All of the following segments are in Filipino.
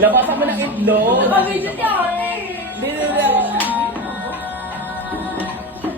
Labasan mo ng itlog. Pag-video siya Hindi.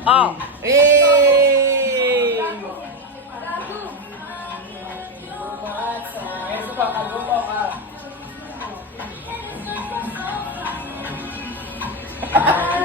Oh. Hey!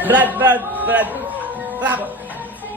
Brad. Clap.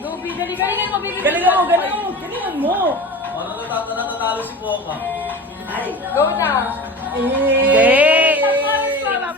Go, B. Dali, galingan mo, baby. Galingan mo. Ano natatalo si Poca? Go na. Hindi.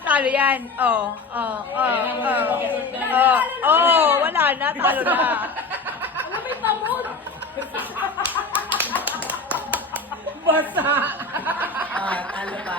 Talo yan. Oh. Wala na. Talo na. Ano may pamod? Basa. Talo pa.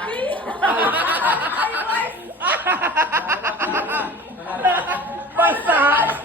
Basa.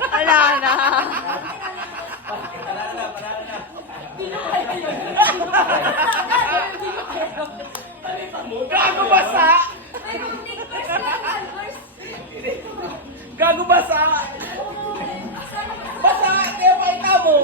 Wala na. Gago basa. Gago basa. Basa. Kaya pakita mo.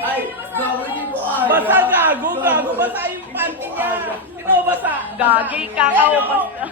Ay, gago hindi mo ay. Basa gago. Basa yung panty niya. Sino basa? Gagi, kakaupas na.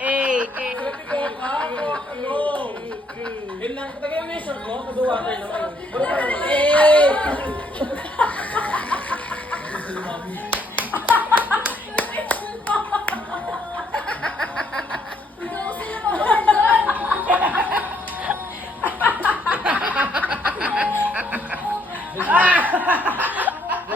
Eh. Yun lang. Tagay mo yung short mo. Kaduwater naman.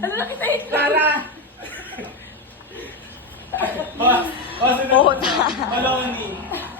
Ano na kita hit? Clara. Puta. Maloni.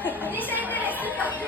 Hindi siya interested ako.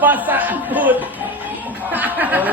Basa ang food. Ano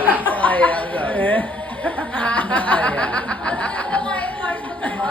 nga yung part mo?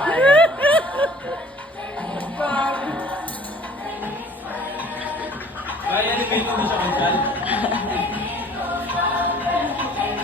Kaya ni Beto mo siya kantal.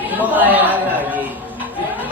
Kumakaya lagi.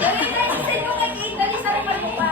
Dali, send mo kay Kate. Dali, sa rin mo pa.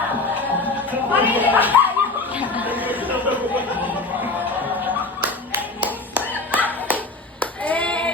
Para hindi pa tayo.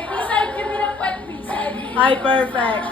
Beside kami ng pet beside. Ay, perfect.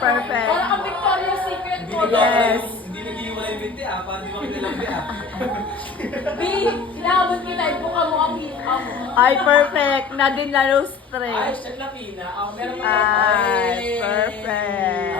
Perfect. Wala kang Victoria's Secret mo. Yes. Hindi nag-iwala yung binti ah. Para di makikilambi ah. B, sinabot kita. Buka mo ang pita mo. Ay, perfect. Na din lalo Ay, stress. shit na pina. Meron mo. Ay, perfect.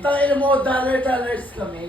Tangin mo, dollars kami.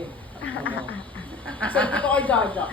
Send ko kay Jaja.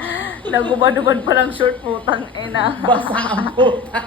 Nagubad-ubad pa lang short putang ina. Basa ang puta.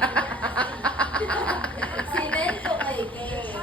Sinend ko kay Kate.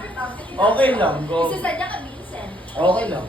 Okay lang, go. Isa sadya ka, Vincent. Okay lang.